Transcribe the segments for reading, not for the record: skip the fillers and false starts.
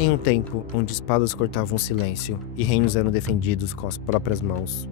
Em um tempo onde espadas cortavam o silêncio e reinos eram defendidos com as próprias mãos,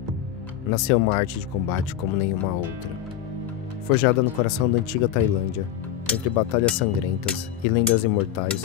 nasceu uma arte de combate como nenhuma outra. Forjada no coração da antiga Tailândia, entre batalhas sangrentas e lendas imortais,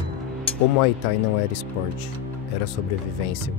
o Muay Thai não era esporte, era sobrevivência,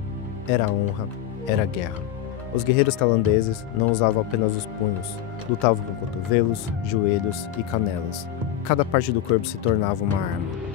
era honra, era guerra. Os guerreiros tailandeses não usavam apenas os punhos, lutavam com cotovelos, joelhos e canelas. Cada parte do corpo se tornava uma arma.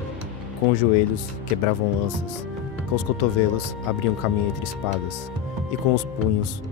Com os joelhos, quebravam lanças, com os cotovelos, abriam caminho entre espadas, e com os punhos,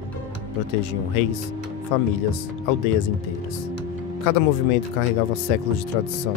protegiam reis, famílias, aldeias inteiras. Cada movimento carregava séculos de tradição,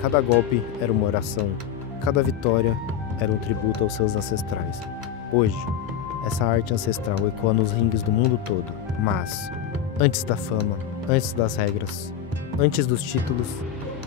cada golpe era uma oração, cada vitória era um tributo aos seus ancestrais. Hoje, essa arte ancestral ecoa nos ringues do mundo todo, mas, antes da fama, antes das regras, antes dos títulos,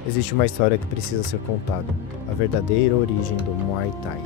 existe uma história que precisa ser contada, a verdadeira origem do Muay Thai.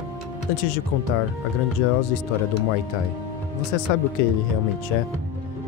Antes de contar a grandiosa história do Muay Thai, você sabe o que ele realmente é?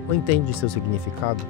Ou entende seu significado?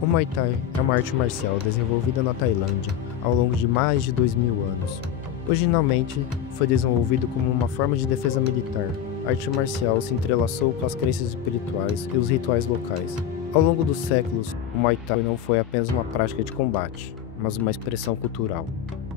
O Muay Thai é uma arte marcial desenvolvida na Tailândia ao longo de mais de 2000 anos. Originalmente, foi desenvolvido como uma forma de defesa militar. A arte marcial se entrelaçou com as crenças espirituais e os rituais locais. Ao longo dos séculos, o Muay Thai não foi apenas uma prática de combate, mas uma expressão cultural.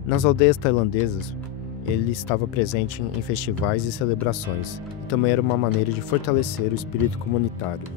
Nas aldeias tailandesas, ele estava presente em festivais e celebrações, e também era uma maneira de fortalecer o espírito comunitário.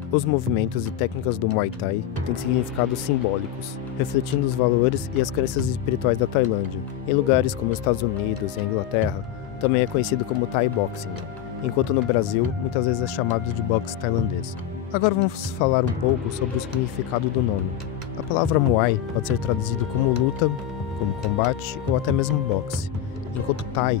Os movimentos e técnicas do Muay Thai têm significados simbólicos, refletindo os valores e as crenças espirituais da Tailândia. Em lugares como os Estados Unidos e a Inglaterra, também é conhecido como Thai Boxing, enquanto no Brasil, muitas vezes é chamado de boxe tailandês. Agora vamos falar um pouco sobre o significado do nome. A palavra Muay pode ser traduzido como luta, como combate ou até mesmo boxe, enquanto Thai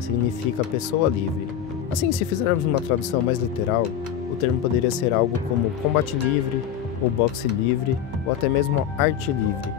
significa pessoa livre. Assim, se fizermos uma tradução mais literal, o termo poderia ser algo como combate livre, ou boxe livre, ou até mesmo arte livre.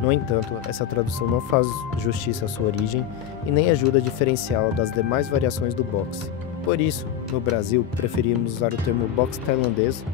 No entanto, essa tradução não faz justiça à sua origem e nem ajuda a diferenciá-la das demais variações do boxe. Por isso, no Brasil, preferimos usar o termo boxe tailandês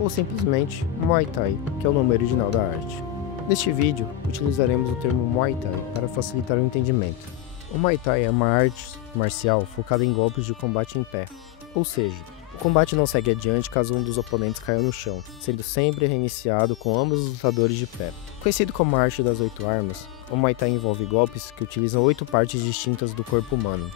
ou simplesmente Muay Thai, que é o nome original da arte. Neste vídeo, utilizaremos o termo Muay Thai para facilitar o entendimento. O Muay Thai é uma arte marcial focada em golpes de combate em pé, ou seja, o combate não segue adiante caso um dos oponentes caia no chão, sendo sempre reiniciado com ambos os lutadores de pé. Conhecido como a arte das 8 armas, o Muay Thai envolve golpes que utilizam 8 partes distintas do corpo humano,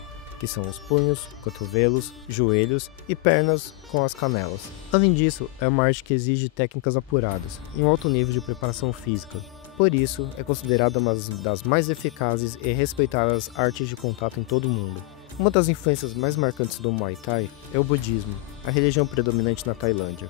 que são os punhos, cotovelos, joelhos e pernas com as canelas. Além disso, é uma arte que exige técnicas apuradas e um alto nível de preparação física. Por isso, é considerada uma das mais eficazes e respeitadas artes de contato em todo o mundo. Uma das influências mais marcantes do Muay Thai é o budismo, a religião predominante na Tailândia.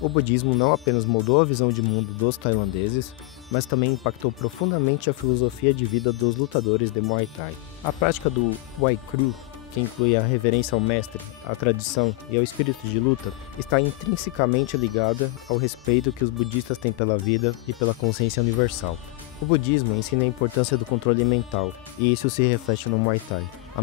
O budismo não apenas moldou a visão de mundo dos tailandeses, mas também impactou profundamente a filosofia de vida dos lutadores de Muay Thai. A prática do Wai Kru, que inclui a reverência ao mestre, à tradição e ao espírito de luta, está intrinsecamente ligada ao respeito que os budistas têm pela vida e pela consciência universal. O budismo ensina a importância do controle mental, e isso se reflete no Muay Thai. A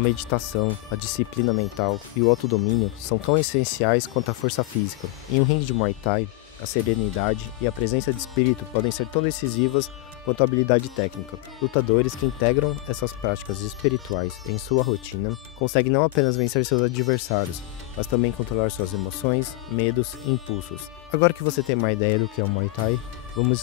meditação, a disciplina mental e o autodomínio são tão essenciais quanto a força física. Em um ringue de Muay Thai, a serenidade e a presença de espírito podem ser tão decisivas quanto a habilidade técnica. Lutadores que integram essas práticas espirituais em sua rotina conseguem não apenas vencer seus adversários, mas também controlar suas emoções, medos e impulsos. Agora que você tem uma ideia do que é o Muay Thai, vamos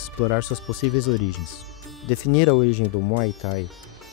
explorar suas possíveis origens. Definir a origem do Muay Thai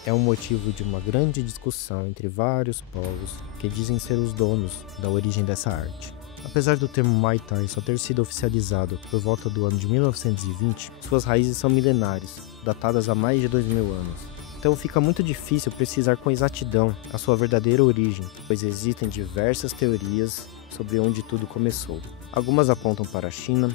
é um motivo de uma grande discussão entre vários povos que dizem ser os donos da origem dessa arte. Apesar do termo Muay Thai só ter sido oficializado por volta do ano de 1920, suas raízes são milenares, datadas há mais de 2000 anos. Então fica muito difícil precisar com exatidão a sua verdadeira origem, pois existem diversas teorias sobre onde tudo começou. Algumas apontam para a China,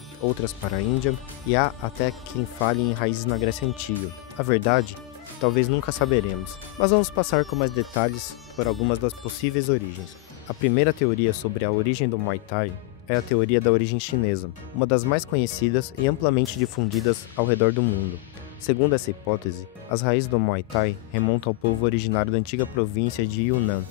outras para a Índia, e há até quem fale em raízes na Grécia Antiga. A verdade, talvez nunca saberemos, mas vamos passar com mais detalhes por algumas das possíveis origens. A primeira teoria sobre a origem do Muay Thai é a teoria da origem chinesa, uma das mais conhecidas e amplamente difundidas ao redor do mundo. Segundo essa hipótese, as raízes do Muay Thai remontam ao povo originário da antiga província de Yunnan,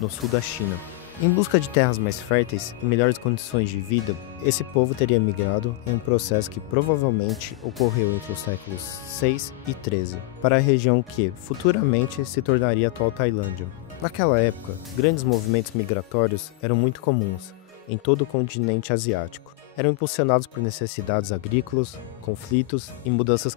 no sul da China. Em busca de terras mais férteis e melhores condições de vida, esse povo teria migrado em um processo que provavelmente ocorreu entre os séculos 6 e 13, para a região que, futuramente, se tornaria a atual Tailândia. Naquela época, grandes movimentos migratórios eram muito comuns em todo o continente asiático. Eram impulsionados por necessidades agrícolas, conflitos e mudanças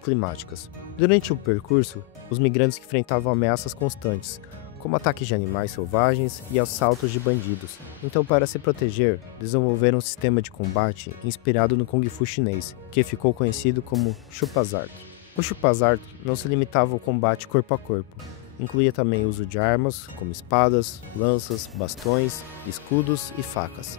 climáticas. Durante o percurso, os migrantes enfrentavam ameaças constantes, como ataques de animais selvagens e assaltos de bandidos. Então, para se proteger, desenvolveram um sistema de combate inspirado no Kung Fu chinês, que ficou conhecido como Chupazart. O Chupazart não se limitava ao combate corpo a corpo. Incluía também o uso de armas, como espadas, lanças, bastões, escudos e facas.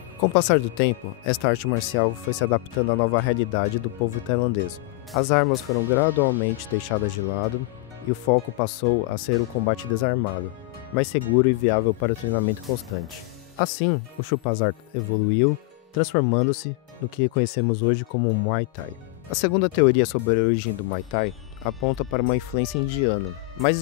Com o passar do tempo, esta arte marcial foi se adaptando à nova realidade do povo tailandês. As armas foram gradualmente deixadas de lado e o foco passou a ser o combate desarmado, mais seguro e viável para o treinamento constante. Assim, o Chupazart evoluiu, transformando-se no que conhecemos hoje como o Muay Thai. A segunda teoria sobre a origem do Muay Thai aponta para uma influência indiana, mais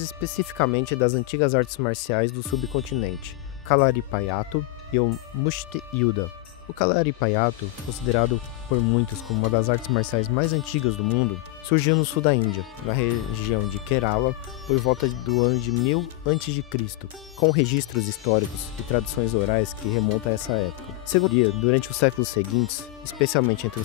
especificamente das antigas artes marciais do subcontinente, Kalaripayattu e o Mushti Yuddha. O Kalaripayattu, considerado por muitos como uma das artes marciais mais antigas do mundo, surgiu no sul da Índia, na região de Kerala, por volta do ano de 1000 a.C., com registros históricos e tradições orais que remontam a essa época. Segundo, durante os séculos seguintes, especialmente entre o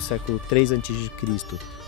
século 3 a.C.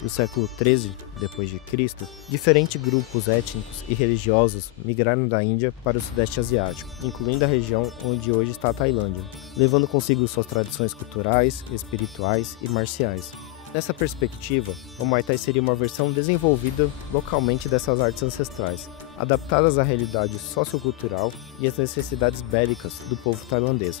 e o século 13 d.C., diferentes grupos étnicos e religiosos migraram da Índia para o Sudeste Asiático, incluindo a região onde hoje está a Tailândia, levando consigo suas tradições culturais, espirituais e marciais. Nessa perspectiva, o Muay Thai seria uma versão desenvolvida localmente dessas artes ancestrais, adaptadas à realidade sociocultural e às necessidades bélicas do povo tailandês.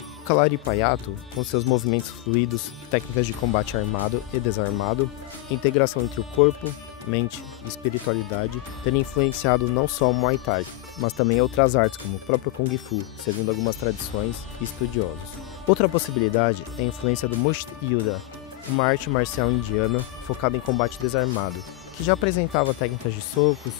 O Kalaripayattu, com seus movimentos fluidos, técnicas de combate armado e desarmado, integração entre o corpo, mente e espiritualidade, teria influenciado não só o Muay Thai, mas também outras artes como o próprio Kung Fu, segundo algumas tradições e estudiosos. Outra possibilidade é a influência do Mushti Yuddha, uma arte marcial indiana focada em combate desarmado, que já apresentava técnicas de socos,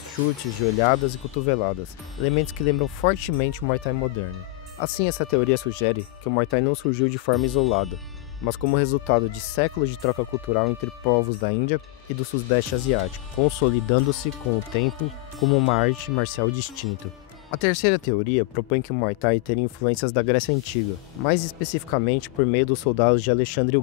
chutes, joelhadas e cotoveladas, elementos que lembram fortemente o Muay Thai moderno. Assim, essa teoria sugere que o Muay Thai não surgiu de forma isolada, mas como resultado de séculos de troca cultural entre povos da Índia e do Sudeste Asiático, consolidando-se com o tempo como uma arte marcial distinta. A terceira teoria propõe que o Muay Thai teria influências da Grécia Antiga, mais especificamente por meio dos soldados de Alexandre o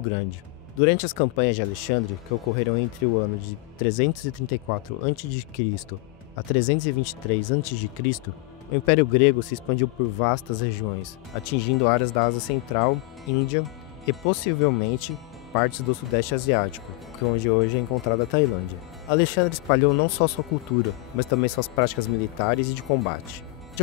Grande. Durante as campanhas de Alexandre, que ocorreram entre o ano de 334 a.C. a 323 a.C., o Império Grego se expandiu por vastas regiões, atingindo áreas da Ásia Central, Índia e possivelmente partes do Sudeste Asiático, que onde hoje é encontrada a Tailândia. Alexandre espalhou não só sua cultura, mas também suas práticas militares e de combate. De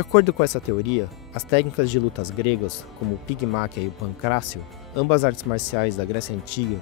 acordo com essa teoria, as técnicas de lutas gregas, como o Pigmáquia e o Pancrácio, ambas artes marciais da Grécia Antiga,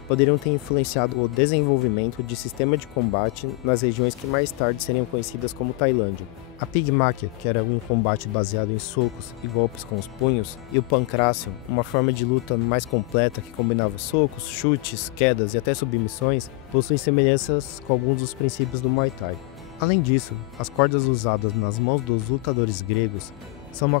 poderiam ter influenciado o desenvolvimento de sistema de combate nas regiões que mais tarde seriam conhecidas como Tailândia. A Pigmáquia, que era um combate baseado em socos e golpes com os punhos, e o Pancrácio, uma forma de luta mais completa que combinava socos, chutes, quedas e até submissões, possuem semelhanças com alguns dos princípios do Muay Thai. Além disso, as cordas usadas nas mãos dos lutadores gregos são uma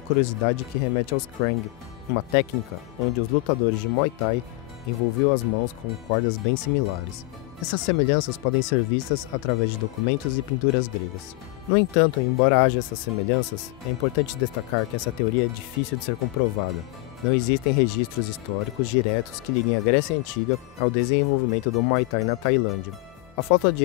curiosidade que remete aos Krang, uma técnica onde os lutadores de Muay Thai envolviam as mãos com cordas bem similares. Essas semelhanças podem ser vistas através de documentos e pinturas gregas. No entanto, embora haja essas semelhanças, é importante destacar que essa teoria é difícil de ser comprovada. Não existem registros históricos diretos que liguem a Grécia Antiga ao desenvolvimento do Muay Thai na Tailândia. A falta de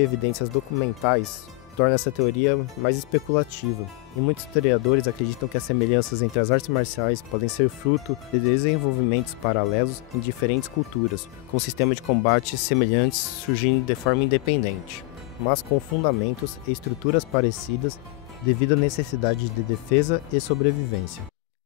evidências documentais torna essa teoria mais especulativa, e muitos historiadores acreditam que as semelhanças entre as artes marciais podem ser fruto de desenvolvimentos paralelos em diferentes culturas, com sistemas de combate semelhantes surgindo de forma independente, mas com fundamentos e estruturas parecidas devido à necessidade de defesa e sobrevivência.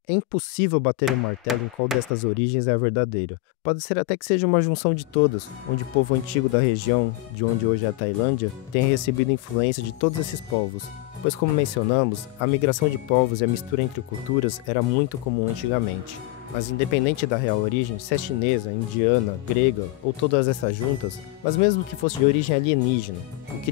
É impossível bater o martelo em qual destas origens é a verdadeira. Pode ser até que seja uma junção de todas, onde o povo antigo da região, de onde hoje é a Tailândia, tenha recebido influência de todos esses povos, pois como mencionamos, a migração de povos e a mistura entre culturas era muito comum antigamente. Mas independente da real origem, se é chinesa, indiana, grega ou todas essas juntas, mas mesmo que fosse de origem alienígena, o que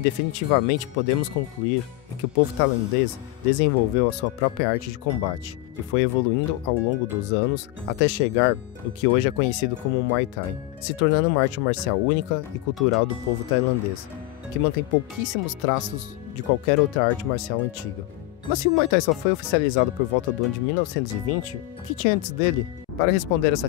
definitivamente podemos concluir é que o povo tailandês desenvolveu a sua própria arte de combate, e foi evoluindo ao longo dos anos até chegar no que hoje é conhecido como Muay Thai, se tornando uma arte marcial única e cultural do povo tailandês, que mantém pouquíssimos traços de qualquer outra arte marcial antiga. Mas se o Muay Thai só foi oficializado por volta do ano de 1920, o que tinha antes dele? Para responder essa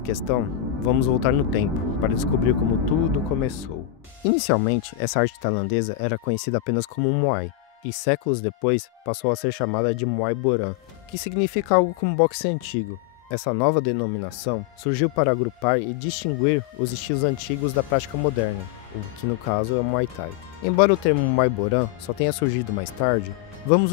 questão, vamos voltar no tempo, para descobrir como tudo começou. Inicialmente, essa arte tailandesa era conhecida apenas como Muay, e séculos depois passou a ser chamada de Muay Boran, que significa algo como boxe antigo. Essa nova denominação surgiu para agrupar e distinguir os estilos antigos da prática moderna, o que no caso é o Muay Thai. Embora o termo Muay Boran só tenha surgido mais tarde, vamos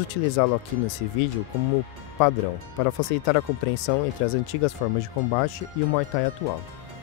utilizá-lo aqui nesse vídeo como padrão, para facilitar a compreensão entre as antigas formas de combate e o Muay Thai atual.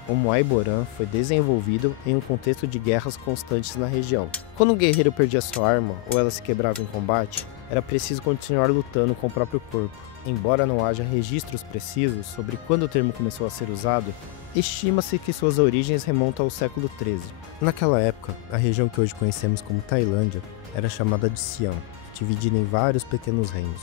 O Muay Boran foi desenvolvido em um contexto de guerras constantes na região. Quando um guerreiro perdia sua arma ou ela se quebrava em combate, era preciso continuar lutando com o próprio corpo. Embora não haja registros precisos sobre quando o termo começou a ser usado, estima-se que suas origens remontam ao século XIII. Naquela época, a região que hoje conhecemos como Tailândia era chamada de Siam, dividida em vários pequenos reinos.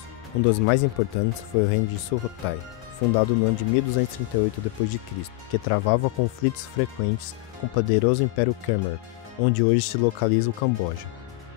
Um dos mais importantes foi o reino de Sukhothai, fundado no ano de 1238 d.C., que travava conflitos frequentes com o poderoso Império Khmer, onde hoje se localiza o Camboja.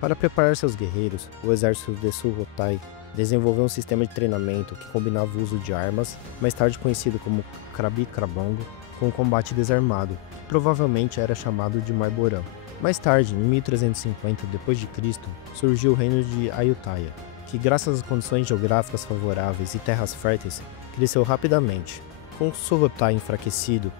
Para preparar seus guerreiros, o exército de Sukhothai desenvolveu um sistema de treinamento que combinava o uso de armas, mais tarde conhecido como Krabi Krabong, com o combate desarmado, que provavelmente era chamado de Muay Boran. Mais tarde, em 1350 d.C., surgiu o reino de Ayutthaya, que graças às condições geográficas favoráveis e terras férteis, cresceu rapidamente. Com Sukhothai enfraquecido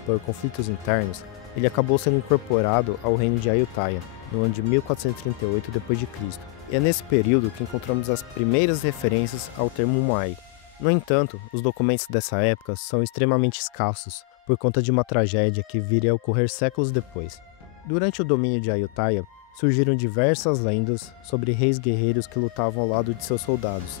por conflitos internos, ele acabou sendo incorporado ao reino de Ayutthaya, no ano de 1438 d.C., e é nesse período que encontramos as primeiras referências ao termo Muay. No entanto, os documentos dessa época são extremamente escassos, por conta de uma tragédia que viria a ocorrer séculos depois. Durante o domínio de Ayutthaya, surgiram diversas lendas sobre reis guerreiros que lutavam ao lado de seus soldados,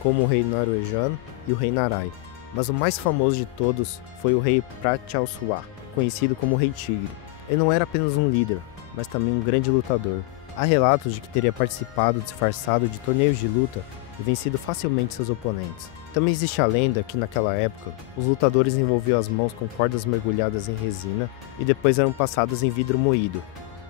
como o rei Naroejan e o rei Narai. Mas o mais famoso de todos foi o rei Prachaosua, conhecido como Rei Tigre. Ele não era apenas um líder, mas também um grande lutador. Há relatos de que teria participado disfarçado de torneios de luta e vencido facilmente seus oponentes. Também existe a lenda que, naquela época, os lutadores envolviam as mãos com cordas mergulhadas em resina e depois eram passadas em vidro moído,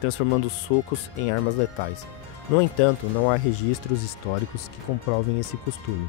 transformando os socos em armas letais. No entanto, não há registros históricos que comprovem esse costume.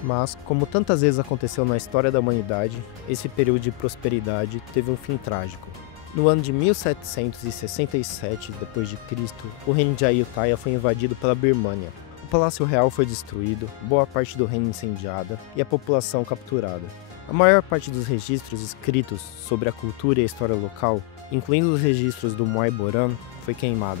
Mas, como tantas vezes aconteceu na história da humanidade, esse período de prosperidade teve um fim trágico. No ano de 1767 d.C., o reino de Ayutthaya foi invadido pela Birmânia. O palácio real foi destruído, boa parte do reino incendiada e a população capturada. A maior parte dos registros escritos sobre a cultura e a história local, incluindo os registros do Muay Boran, foi queimado.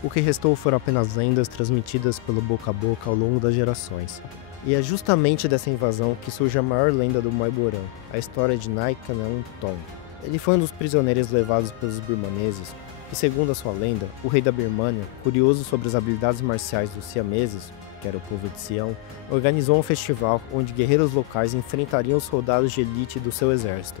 O que restou foram apenas lendas transmitidas pelo boca a boca ao longo das gerações. E é justamente dessa invasão que surge a maior lenda do Muay Boran, a história de Nai Khanom Thom. Ele foi um dos prisioneiros levados pelos birmaneses, e segundo a sua lenda, o rei da Birmânia, curioso sobre as habilidades marciais dos siameses, que era o povo de Sião, organizou um festival onde guerreiros locais enfrentariam os soldados de elite do seu exército.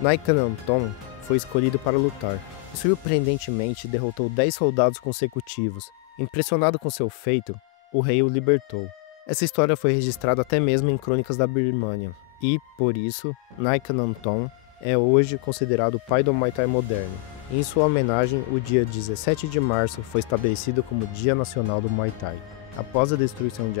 Nai Khanom Thom foi escolhido para lutar, e surpreendentemente derrotou 10 soldados consecutivos. Impressionado com seu feito, o rei o libertou. Essa história foi registrada até mesmo em crônicas da Birmânia, e, por isso, Nai Khanom Thom é hoje considerado o pai do Muay Thai moderno. Em sua homenagem, o dia 17 de março foi estabelecido como Dia Nacional do Muay Thai. Após a destruição de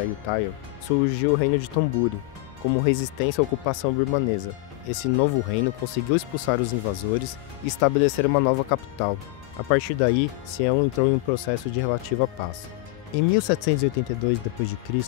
Ayutthaya, surgiu o reino de Thonburi, como resistência à ocupação birmanesa. Esse novo reino conseguiu expulsar os invasores e estabelecer uma nova capital. A partir daí, Sião entrou em um processo de relativa paz. Em 1782 d.C.,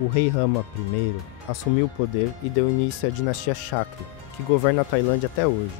o rei Rama I assumiu o poder e deu início à dinastia Chakra, que governa a Tailândia até hoje.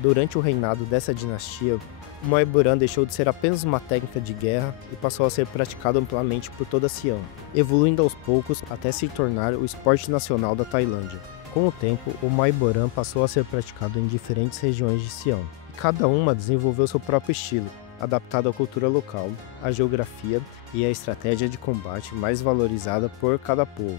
Durante o reinado dessa dinastia, o Muay Boran deixou de ser apenas uma técnica de guerra e passou a ser praticado amplamente por toda Sião, evoluindo aos poucos até se tornar o esporte nacional da Tailândia. Com o tempo, o Muay Boran passou a ser praticado em diferentes regiões de Sião, e cada uma desenvolveu seu próprio estilo, adaptado à cultura local, à geografia e à estratégia de combate mais valorizada por cada povo.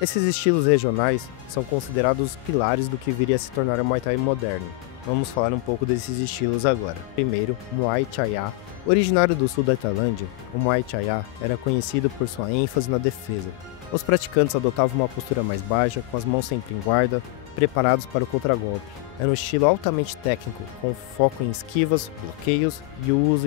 Esses estilos regionais são considerados os pilares do que viria a se tornar o Muay Thai moderno. Vamos falar um pouco desses estilos agora. Primeiro, Muay Chaya. Originário do sul da Tailândia, o Muay Chaya era conhecido por sua ênfase na defesa. Os praticantes adotavam uma postura mais baixa, com as mãos sempre em guarda, preparados para o contragolpe. Era um estilo altamente técnico, com foco em esquivas, bloqueios e o uso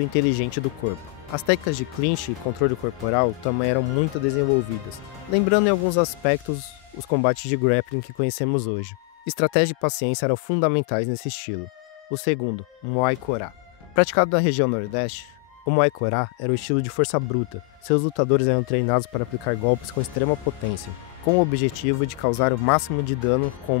inteligente do corpo. As técnicas de clinch e controle corporal também eram muito desenvolvidas, lembrando em alguns aspectos os combates de grappling que conhecemos hoje. Estratégia e paciência eram fundamentais nesse estilo. O segundo, Muay Thai. Praticado na região Nordeste, o Muay Thai era o estilo de força bruta. Seus lutadores eram treinados para aplicar golpes com extrema potência, com o objetivo de causar o máximo de dano com o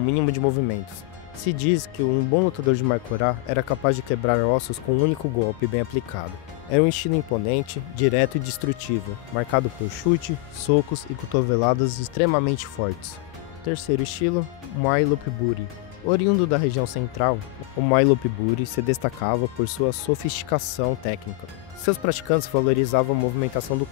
mínimo de movimentos. Se diz que um bom lutador de Muay Thai era capaz de quebrar ossos com um único golpe bem aplicado. Era um estilo imponente, direto e destrutivo, marcado por chute, socos e cotoveladas extremamente fortes. Terceiro estilo, Muay Thai. Oriundo da região central, o Muay Thai se destacava por sua sofisticação técnica. Seus praticantes valorizavam a movimentação do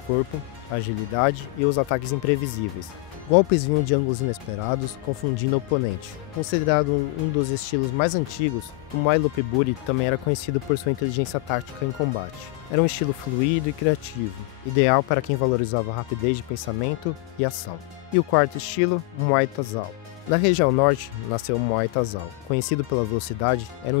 corpo, a agilidade e os ataques imprevisíveis. Golpes vinham de ângulos inesperados, confundindo o oponente. Considerado um dos estilos mais antigos, o Muay Thai também era conhecido por sua inteligência tática em combate. Era um estilo fluido e criativo, ideal para quem valorizava a rapidez de pensamento e ação. E o quarto estilo, Muay Thai. Na região norte, nasceu o Muay Thai. Conhecido pela velocidade, era um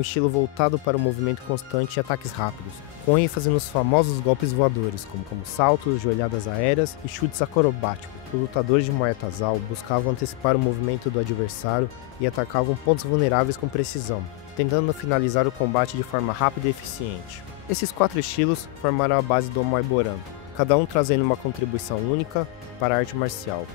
estilo voltado para o movimento constante e ataques rápidos, com ênfase nos famosos golpes voadores, como saltos, joelhadas aéreas e chutes acrobáticos. Os lutadores de Muay Thai buscavam antecipar o movimento do adversário e atacavam pontos vulneráveis com precisão, tentando finalizar o combate de forma rápida e eficiente. Esses 4 estilos formaram a base do Muay Boran, cada um trazendo uma contribuição única para a arte marcial.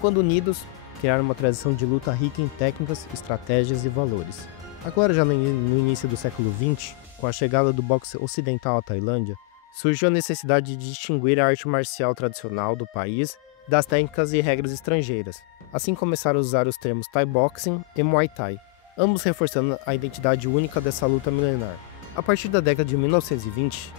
Quando unidos, criaram uma tradição de luta rica em técnicas, estratégias e valores. Agora, já no início do século XX, com a chegada do boxe ocidental à Tailândia, surgiu a necessidade de distinguir a arte marcial tradicional do país das técnicas e regras estrangeiras. Assim começaram a usar os termos Thai Boxing e Muay Thai, ambos reforçando a identidade única dessa luta milenar. A partir da década de 1920,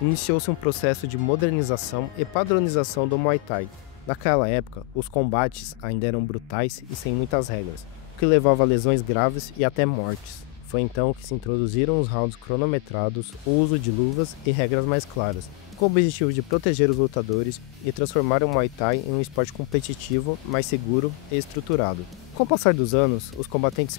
iniciou-se um processo de modernização e padronização do Muay Thai. Naquela época, os combates ainda eram brutais e sem muitas regras, o que levava a lesões graves e até mortes. Foi então que se introduziram os rounds cronometrados, o uso de luvas e regras mais claras, com o objetivo de proteger os lutadores e transformar o Muay Thai em um esporte competitivo, mais seguro e estruturado. Com o passar dos anos, os combatentes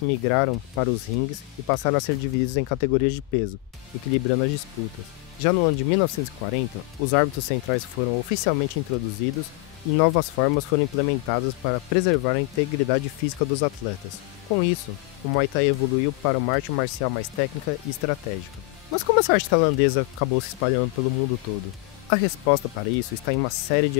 migraram para os rings e passaram a ser divididos em categorias de peso, equilibrando as disputas. Já no ano de 1940, os árbitros centrais foram oficialmente introduzidos e novas formas foram implementadas para preservar a integridade física dos atletas. Com isso, o Muay Thai evoluiu para uma arte marcial mais técnica e estratégica. Mas como essa arte tailandesa acabou se espalhando pelo mundo todo? A resposta para isso está em uma série de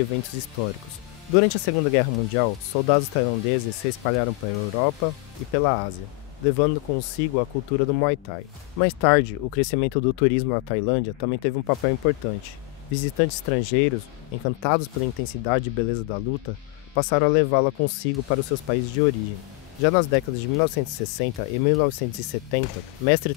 eventos históricos. Durante a Segunda Guerra Mundial, soldados tailandeses se espalharam pela Europa e pela Ásia, levando consigo a cultura do Muay Thai. Mais tarde, o crescimento do turismo na Tailândia também teve um papel importante. Visitantes estrangeiros, encantados pela intensidade e beleza da luta, passaram a levá-la consigo para os seus países de origem. Já nas décadas de 1960 e 1970, mestres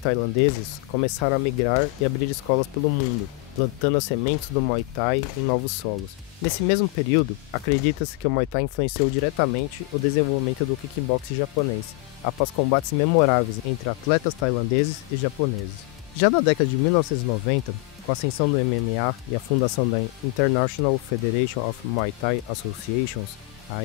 tailandeses começaram a migrar e abrir escolas pelo mundo, plantando as sementes do Muay Thai em novos solos. Nesse mesmo período, acredita-se que o Muay Thai influenciou diretamente o desenvolvimento do kickboxing japonês, após combates memoráveis entre atletas tailandeses e japoneses. Já na década de 1990, com a ascensão do MMA e a fundação da International Federation of Muay Thai Associations, a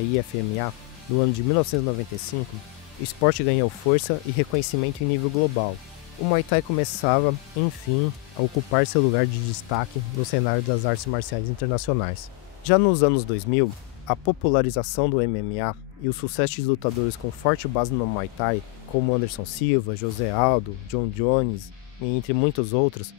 IFMA, no ano de 1995, o esporte ganhou força e reconhecimento em nível global. O Muay Thai começava, enfim, a ocupar seu lugar de destaque no cenário das artes marciais internacionais. Já nos anos 2000, a popularização do MMA e o sucesso de lutadores com forte base no Muay Thai, como Anderson Silva, José Aldo, John Jones e entre muitos outros,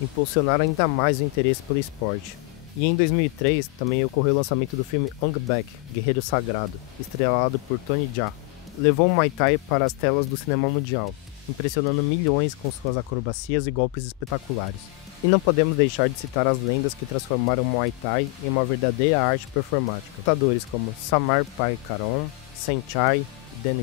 impulsionaram ainda mais o interesse pelo esporte. E em 2003 também ocorreu o lançamento do filme Ong Bak, Guerreiro Sagrado, estrelado por Tony Jaa. Levou o Muay Thai para as telas do cinema mundial, impressionando milhões com suas acrobacias e golpes espetaculares. E não podemos deixar de citar as lendas que transformaram o Muay Thai em uma verdadeira arte performática. Lutadores como Samar Pai Karon, Saenchai, Danny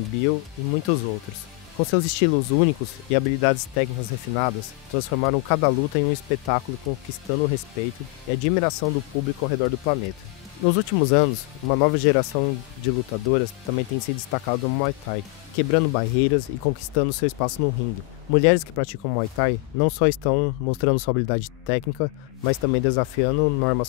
Bill e muitos outros. Com seus estilos únicos e habilidades técnicas refinadas, transformaram cada luta em um espetáculo conquistando o respeito e admiração do público ao redor do planeta. Nos últimos anos, uma nova geração de lutadoras também tem se destacado no Muay Thai, quebrando barreiras e conquistando seu espaço no ringue. Mulheres que praticam Muay Thai não só estão mostrando sua habilidade técnica, mas também desafiando normas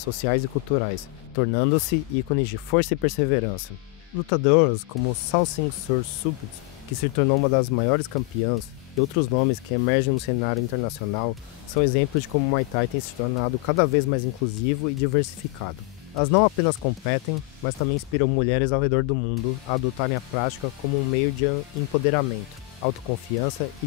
sociais e culturais, tornando-se ícones de força e perseverança. Lutadoras como Sao Sing Sur Suput, que se tornou uma das maiores campeãs, e outros nomes que emergem no cenário internacional, são exemplos de como o Muay Thai tem se tornado cada vez mais inclusivo e diversificado. Elas não apenas competem, mas também inspiram mulheres ao redor do mundo a adotarem a prática como um meio de empoderamento, autoconfiança e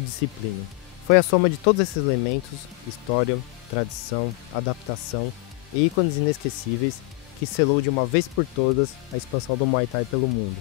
disciplina. Foi a soma de todos esses elementos, história, tradição, adaptação e ícones inesquecíveis, que selou de uma vez por todas a expansão do Muay Thai pelo mundo.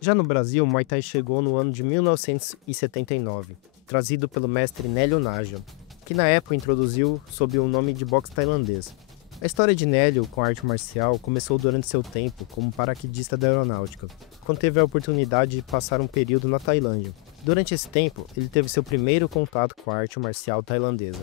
Já no Brasil, o Muay Thai chegou no ano de 1979, trazido pelo mestre Nélio Naja, que na época introduziu sob o nome de boxe tailandês. A história de Nélio com a arte marcial começou durante seu tempo como paraquedista da aeronáutica, quando teve a oportunidade de passar um período na Tailândia. Durante esse tempo, ele teve seu primeiro contato com a arte marcial tailandesa,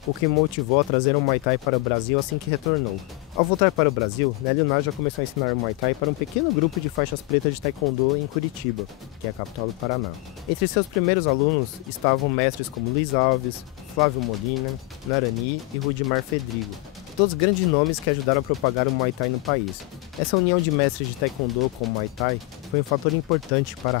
o que motivou a trazer o Muay Thai para o Brasil assim que retornou. Ao voltar para o Brasil, Nélio Naja começou a ensinar o Muay Thai para um pequeno grupo de faixas pretas de Taekwondo em Curitiba, que é a capital do Paraná. Entre seus primeiros alunos estavam mestres como Luiz Alves, Flávio Molina, Narani e Rudimar Fedrigo, todos grandes nomes que ajudaram a propagar o Muay Thai no país. Essa união de mestres de Taekwondo com o Muay Thai foi um fator importante para a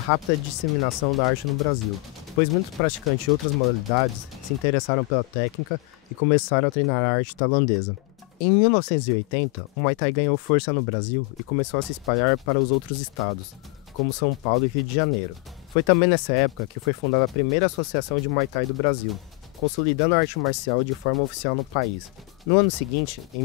rápida disseminação da arte no Brasil, pois muitos praticantes de outras modalidades se interessaram pela técnica e começaram a treinar a arte tailandesa. Em 1980, o Muay Thai ganhou força no Brasil e começou a se espalhar para os outros estados, como São Paulo e Rio de Janeiro. Foi também nessa época que foi fundada a primeira associação de Muay Thai do Brasil, consolidando a arte marcial de forma oficial no país. No ano seguinte, em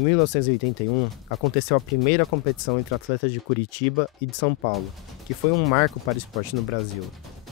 1981, aconteceu a primeira competição entre atletas de Curitiba e de São Paulo, que foi um marco para o esporte no Brasil,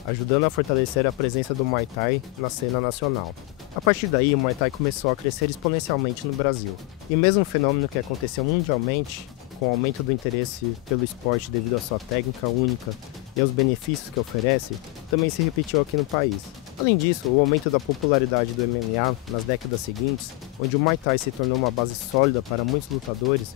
ajudando a fortalecer a presença do Muay Thai na cena nacional. A partir daí, o Muay Thai começou a crescer exponencialmente no Brasil. E mesmo um fenômeno que aconteceu mundialmente, com o aumento do interesse pelo esporte devido à sua técnica única e aos benefícios que oferece, também se repetiu aqui no país. Além disso, o aumento da popularidade do MMA nas décadas seguintes, onde o Muay Thai se tornou uma base sólida para muitos lutadores,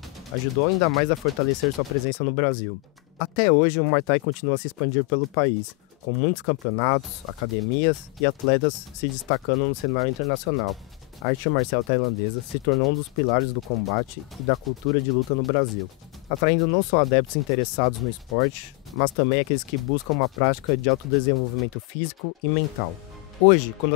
ajudou ainda mais a fortalecer sua presença no Brasil. Até hoje, o Muay Thai continua a se expandir pelo país, com muitos campeonatos, academias e atletas se destacando no cenário internacional. A arte marcial tailandesa se tornou um dos pilares do combate e da cultura de luta no Brasil, atraindo não só adeptos interessados no esporte, mas também aqueles que buscam uma prática de autodesenvolvimento físico e mental. Hoje, quando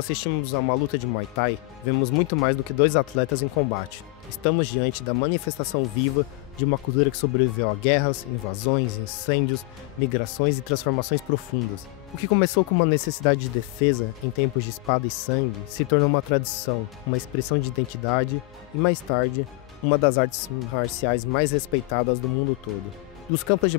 assistimos a uma luta de Muay Thai, vemos muito mais do que dois atletas em combate. Estamos diante da manifestação viva de uma cultura que sobreviveu a guerras, invasões, incêndios, migrações e transformações profundas. O que começou com uma necessidade de defesa em tempos de espada e sangue se tornou uma tradição, uma expressão de identidade e, mais tarde, uma das artes marciais mais respeitadas do mundo todo. Dos campos de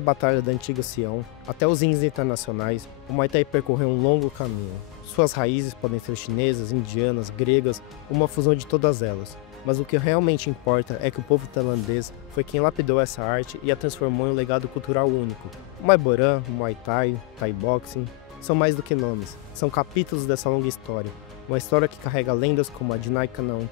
batalha da antiga Sião até os rings internacionais, o Muay Thai percorreu um longo caminho. Suas raízes podem ser chinesas, indianas, gregas, ou uma fusão de todas elas. Mas o que realmente importa é que o povo tailandês foi quem lapidou essa arte e a transformou em um legado cultural único. O Muay Boran, o Muay Thai, Thai Boxing, são mais do que nomes, são capítulos dessa longa história. Uma história que carrega lendas como a de Nai Kanong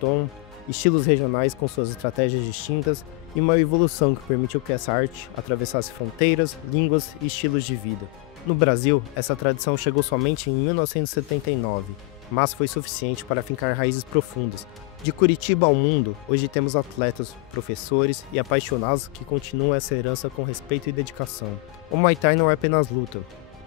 Thom, estilos regionais com suas estratégias distintas e uma evolução que permitiu que essa arte atravessasse fronteiras, línguas e estilos de vida. No Brasil, essa tradição chegou somente em 1979, mas foi suficiente para fincar raízes profundas. De Curitiba ao mundo, hoje temos atletas, professores e apaixonados que continuam essa herança com respeito e dedicação. O Muay Thai não é apenas luta,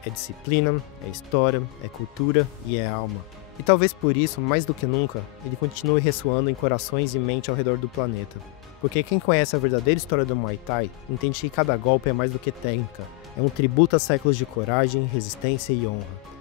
é disciplina, é história, é cultura e é alma. E talvez por isso, mais do que nunca, ele continue ressoando em corações e mente ao redor do planeta. Porque quem conhece a verdadeira história do Muay Thai entende que cada golpe é mais do que técnica, é um tributo a séculos de coragem, resistência e honra.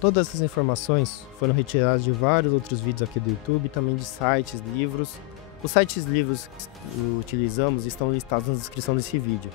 Todas essas informações foram retiradas de vários outros vídeos aqui do YouTube, também de sites, livros. Os sites e livros que utilizamos estão listados na descrição desse vídeo.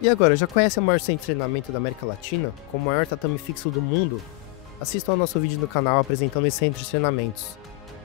E agora, já conhece o maior centro de treinamento da América Latina, com o maior tatame fixo do mundo? Assistam ao nosso vídeo no canal apresentando esse centro de treinamentos.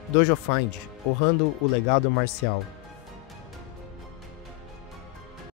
Dojo Find, honrando o legado marcial.